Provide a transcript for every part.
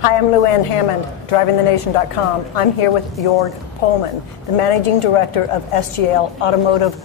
Hi, I'm Luann Hammond, DrivingTheNation.com. I'm here with Joerg Pohlman, the Managing Director of SGL Automotive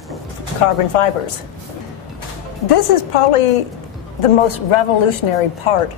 Carbon Fibers. This is probably the most revolutionary part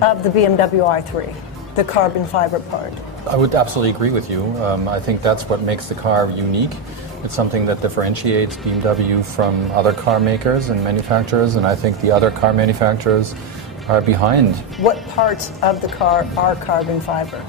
of the BMW i3, the carbon fiber part. I would absolutely agree with you. I think that's what makes the car unique. It's something that differentiates BMW from other car makers and manufacturers, and I think the other car manufacturers are behind. What parts of the car are carbon fiber?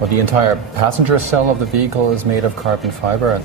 Well, the entire passenger cell of the vehicle is made of carbon fiber.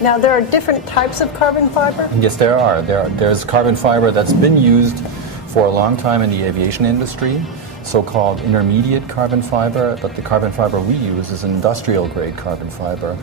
Now, there are different types of carbon fiber? Yes, there are. There's carbon fiber that's been used for a long time in the aviation industry, so-called intermediate carbon fiber, but the carbon fiber we use is industrial-grade carbon fiber.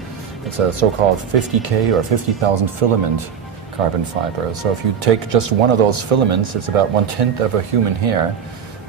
It's a so-called 50K or 50,000 filament carbon fiber. So if you take just one of those filaments, it's about 1/10 of a human hair,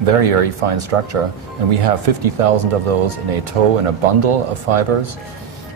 very, very fine structure, and we have 50,000 of those in a tow in a bundle of fibers,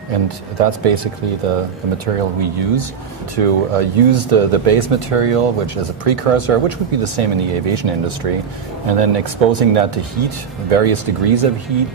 and that's basically the material we use to use the base material, which is a precursor, which would be the same in the aviation industry, and then exposing that to heat, various degrees of heat,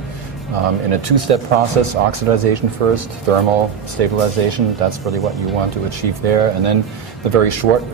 in a two-step process: oxidization first, thermal stabilization. That's really what you want to achieve there, and then the very short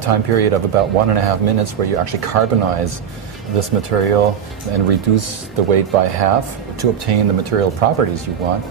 time period of about 1.5 minutes where you actually carbonize this material and reduce the weight by half to obtain the material properties you want.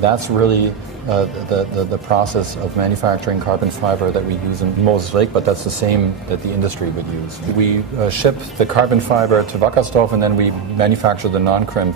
That's really the process of manufacturing carbon fiber that we use in Moses Lake, but that's the same that the industry would use. We ship the carbon fiber to Wackersdorf, and then we manufacture the non-crimp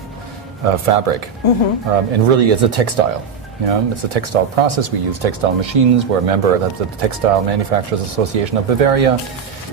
fabric. And really it's a textile. It's a textile process. We use textile machines. We're a member of the Textile Manufacturers Association of Bavaria.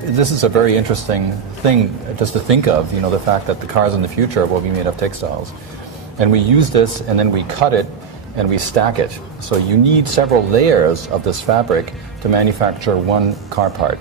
This is a very interesting thing just to think of, the fact that the cars in the future will be made of textiles. And we use this, and then we cut it, and we stack it. So you need several layers of this fabric to manufacture one car part.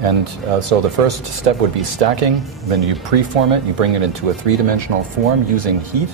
And so the first step would be stacking. Then you preform it. You bring it into a three-dimensional form using heat.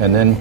And then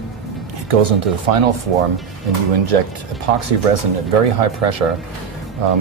it goes into the final form, and you inject epoxy resin at very high pressure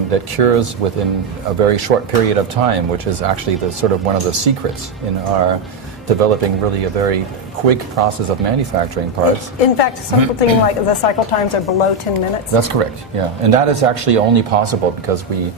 that cures within a very short period of time, which is actually one of the secrets in our developing really a very quick process of manufacturing parts. In fact, something like the cycle times are below 10 minutes? That's correct, yeah. And that is actually only possible because we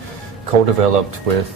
co-developed with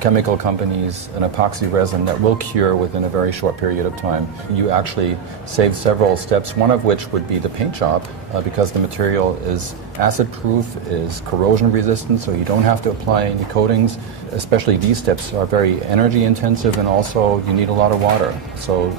chemical companies an epoxy resin that will cure within a very short period of time. You actually save several steps, one of which would be the paint job, because the material is acid-proof, is corrosion-resistant, so you don't have to apply any coatings. Especially these steps are very energy-intensive, and also you need a lot of water. So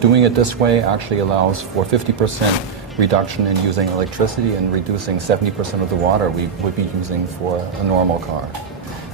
doing it this way actually allows for 50% reduction in using electricity and reducing 70% of the water we would be using for a normal car.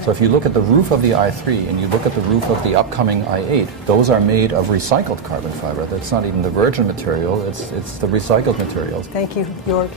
So if you look at the roof of the i3 and you look at the roof of the upcoming i8, those are made of recycled carbon fiber. That's not even the virgin material, it's the recycled materials. Thank you, Joerg.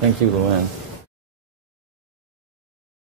Thank you, Luann.